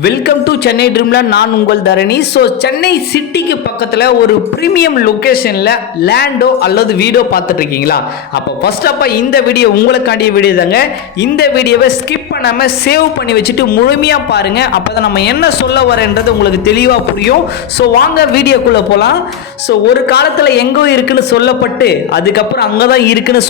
Welcome to Chennai Dreamland. நான் உங்கள் தரணி. So Chennai சிட்டிக்கு பக்கத்தில் ஒரு ப்ரீமியம் லொக்கேஷனில் லேண்டோ அல்லது வீடோ பார்த்துட்டு இருக்கீங்களா? அப்போ ஃபர்ஸ்ட் இந்த வீடியோ உங்களுக்காண்டிய வீடியோ தாங்க. இந்த வீடியோவை ஸ்கிப் பண்ணாமல் சேவ் பண்ணி வச்சுட்டு முழுமையாக பாருங்கள். அப்போ தான் நம்ம என்ன சொல்ல வரேன்றது உங்களுக்கு தெளிவாக புரியும். ஸோ வாங்க வீடியோக்குள்ளே போகலாம். ஸோ ஒரு காலத்தில் எங்கோ இருக்குன்னு சொல்லப்பட்டு அதுக்கப்புறம் அங்கே தான் இருக்குன்னு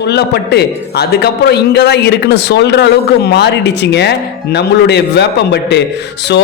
சொல்லப்பட்டு அதுக்கப்புறம் இங்கே தான் இருக்குன்னு சொல்கிற அளவுக்கு மாறிடுச்சுங்க நம்மளுடைய வேப்பம்பட்டு. ஸோ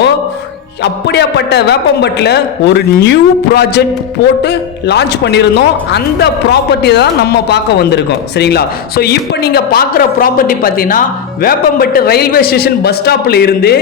அப்படியாப்பட்ட வேப்பம்பட்டில் ஒரு நியூ ப்ராஜெக்ட் போட்டு லான்ச் பண்ணியிருந்தோம். அந்த ப்ராப்பர்ட்டி தான் நம்ம பார்க்க வந்திருக்கோம். சரிங்களா? ஸோ இப்போ நீங்கள் பார்க்குற ப்ராப்பர்ட்டி பார்த்தீங்கன்னா வேப்பம்பட்டு ரயில்வே ஸ்டேஷன் பஸ் ஸ்டாப்பில் இருந்து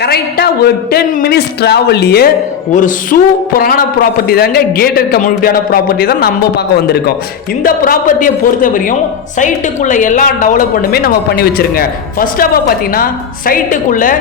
கரெக்டாக ஒரு 10 மினிட்ஸ் ட்ராவல்லையே ஒரு சூப்பரான ப்ராப்பர்ட்டி தாங்க. கேட்டட் கம்யூனிட்டியான ப்ராப்பர்ட்டி தான் நம்ம பார்க்க வந்திருக்கோம். இந்த ப்ராப்பர்ட்டியை பொறுத்த வரையும் சைட்டுக்குள்ளே எல்லா டெவலப்மெண்ட்டுமே நம்ம பண்ணி வச்சுருங்க. ஃபர்ஸ்ட் ஆஃப் பார்த்தீங்கன்னா சைட்டுக்குள்ளே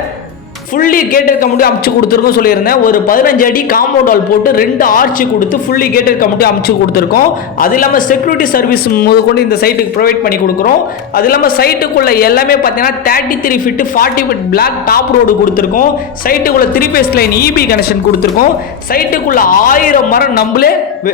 ஃபுல்லி கேட்டட் கம்யூனிட்டி அமைச்சு கொடுத்துருக்கோம் சொல்லியிருந்தேன். ஒரு 15 அடி காம்பவுண்ட் வால் போட்டு 2 ஆர்ச்சி கொடுத்து ஃபுல்லி கேட்டட் கம்யூனிட்டி அமைச்சு கொடுத்துருக்கோம். அது இல்லாமல் செக்யூரிட்டி சர்வீஸ் முதற்கொண்டு இந்த சைட்டுக்கு ப்ரொவைட் பண்ணி கொடுக்குறோம். அது இல்லாமல் சைட்டுக்குள்ளே எல்லாமே பார்த்தீங்கன்னா 33 feet 40 feet block top road கொடுத்துருக்கோம். சைட்டுக்குள்ளே 3 ஃபேஸ் லைன் இபி கனெக்ஷன் கொடுத்துருக்கோம். சைட்டுக்குள்ளே 1000 மரம் நம்மளே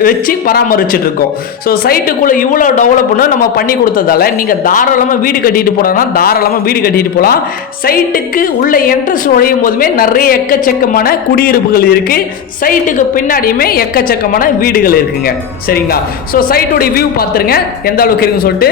வச்சு பராமரிச்சுட்டு இருக்கோம். ஸோ சைட்டுக்குள்ளே இவ்வளோ டெவலப் பண்ண நம்ம பண்ணி கொடுத்ததால நீங்கள் தாராளமாக வீடு கட்டிட்டு போகிறோன்னா தாராளமாக வீடு கட்டிட்டு போகலாம். சைட்டுக்கு உள்ள என்ட்ரன்ஸ் நுழையும் போதுமே நிறைய எக்கச்சக்கமான குடியிருப்புகள் இருக்கு. சைட்டுக்கு பின்னாடியுமே எக்கச்சக்கமான வீடுகள் இருக்குங்க. சரிங்களா? ஸோ சைட்டுடைய வியூ பார்த்துருங்க எந்த அளவுக்கு இருக்குன்னு சொல்லிட்டு.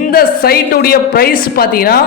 இந்த சைட்டுடைய ப்ரைஸ் பார்த்தீங்கன்னா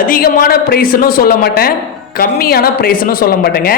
அதிகமான ப்ரைஸ்னு சொல்ல மாட்டேன், கம்மியான ப்ரைஸ்னு சொல்ல மாட்டேங்க,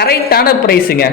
கரெக்டான ப்ரைஸுங்க.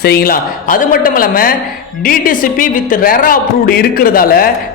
சரிங்களா? அது மட்டும் இல்லாமல் டிடிசிபி வித் ரெரா அப்ரூவ்டு இருக்கிறதால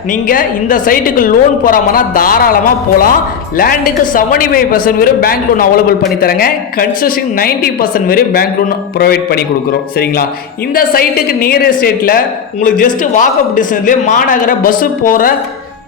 நீங்கள் இந்த சைட்டுக்கு லோன் போகிறாமன்னா தாராளமாக போகலாம். லேண்டுக்கு 75% வரை பேங்க் லோன் அவைலபிள் பண்ணி தரேங்க. கன்ஸ்ட்ரக்ஷன் 90% வரை பேங்க் லோன் ப்ரொவைட் பண்ணி கொடுக்குறோம். சரிங்களா? இந்த சைட்டுக்கு நியரஸ்ட் ஸ்டேட்டில் உங்களுக்கு ஜஸ்ட் வாக்அப் டிஸ்டன்ஸ்லேயே மாநகர பஸ்ஸு போகிற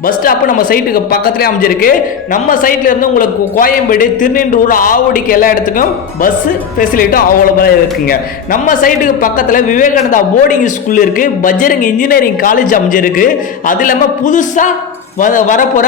பஸ் ஸ்டாப்பு நம்ம சைட்டுக்கு பக்கத்துலேயே அமைஞ்சிருக்கு. நம்ம சைட்டில் இருந்து உங்களுக்கு கோயம்பேடு, திருநெண்டூர், ஆவடிக்கு எல்லா இடத்துக்கும் பஸ்ஸு ஃபெசிலிட்டும் அவைலபிளாக இருக்குங்க. நம்ம சைட்டுக்கு பக்கத்தில் விவேகானந்தா போர்டிங் ஸ்கூல் இருக்குது, பஜ்ரங் இன்ஜினியரிங் காலேஜ் அமைஞ்சிருக்கு. அது இல்லாமல் புதுசாக வரப்போகிற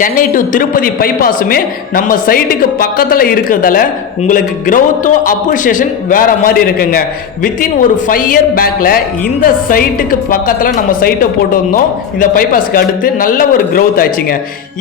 சென்னை டு திருப்பதி பைபாஸுமே நம்ம சைட்டுக்கு பக்கத்தில் இருக்கிறதால உங்களுக்கு க்ரோத்தும் அப்ரிஷியேஷன் வேற மாதிரி இருக்குங்க. வித்தின் ஒரு 5 இயர் பேக்கில் இந்த சைட்டுக்கு பக்கத்தில் நம்ம சைட்டை போட்டு வந்தோம். இந்த பைபாஸ்க்கு அடுத்து நல்ல ஒரு க்ரோத் ஆச்சுங்க.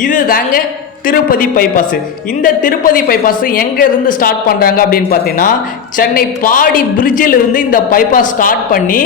இது தாங்க திருப்பதி பைபாஸ். இந்த திருப்பதி பைபாஸ் எங்க இருந்து ஸ்டார்ட் பண்றாங்க அப்படின்னு பார்த்தீங்கன்னா சென்னை பாடி பிரிட்ஜில் இருந்து இந்த பைபாஸ் ஸ்டார்ட் பண்ணி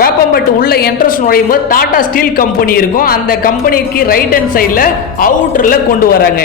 வேப்பம்பட்டு உள்ள என்ட்ரன்ஸ் நுழையும் போது டாடா ஸ்டீல் கம்பெனி இருக்கும். அந்த கம்பெனிக்கு ரைட் ஹேண்ட் சைடில் அவுட்டரில் கொண்டு வராங்க.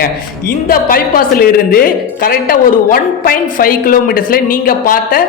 இந்த பைபாஸில் இருந்து கரெக்டாக ஒரு 1.5 கிலோமீட்டர்ஸில் நீங்கள் பார்த்த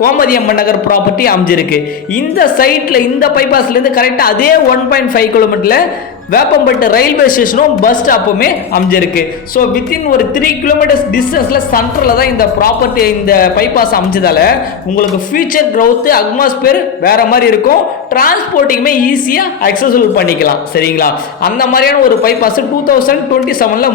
கோமதியம்மன் நகர் ப்ராப்பர்ட்டி அமைஞ்சிருக்கு. இந்த சைட்டில் இந்த பைபாஸ்லேருந்து கரெக்டாக அதே 1.5 கிலோமீட்டரில் வேப்பம்பட்டு ரயில்வே ஸ்டேஷனும் பஸ் ஸ்டாப்புமே அமைஞ்சிருக்கு. ஸோ வித்தின் ஒரு 3 கிலோமீட்டர்ஸ் டிஸ்டன்ஸில் சென்டரில் தான் இந்த ப்ராப்பர்ட்டி இந்த பைபாஸ் அமைச்சதால உங்களுக்கு ஃபியூச்சர் க்ரோத்து அட்மாஸ்பியர் வேற மாதிரி இருக்கும். டிரான்ஸ்போர்ட்டிங்குமே ஈஸியாக அக்சசபிள் பண்ணிக்கலாம். சரிங்களா? அந்த மாதிரியான ஒரு பைபாஸ் 2027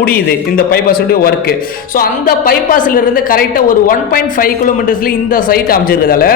முடியுது இந்த பைபாஸுடைய ஒர்க்கு. ஸோ அந்த பைபாஸில் இருந்து கரெக்டாக ஒரு 1.5 கிலோமீட்டர்ஸில் இந்த சைட் அமைச்சிருக்கிறதால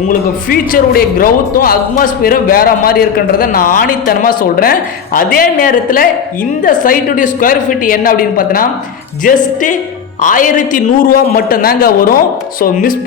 உங்களுக்கு ஃபியூச்சருடைய க்ரோத்தும் அட்மாஸ்பியரும் வேற மாதிரி இருக்குன்றதை நான் ஆணித்தனமாக சொல்கிறேன். அதே நேரத்தில் இந்த சைட்டுடைய ஸ்கொயர் ஃபீட் என்ன அப்படின்னு பார்த்தீங்கன்னா ஜஸ்ட் 1100 ரூபா மட்டும் தாங்க வரும். ஸோ மிஸ்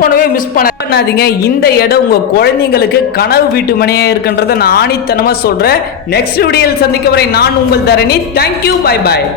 பண்ணாதீங்க. இந்த இடம் உங்கள் குழந்தைங்களுக்கு கனவு வீட்டு மனையாக இருக்குன்றதை நான் ஆணித்தனமாக சொல்கிறேன். நெக்ஸ்ட் வீடியோவில் சந்திக்க வரை நான் உங்கள் தரணி. தேங்க்யூ. Bye bye.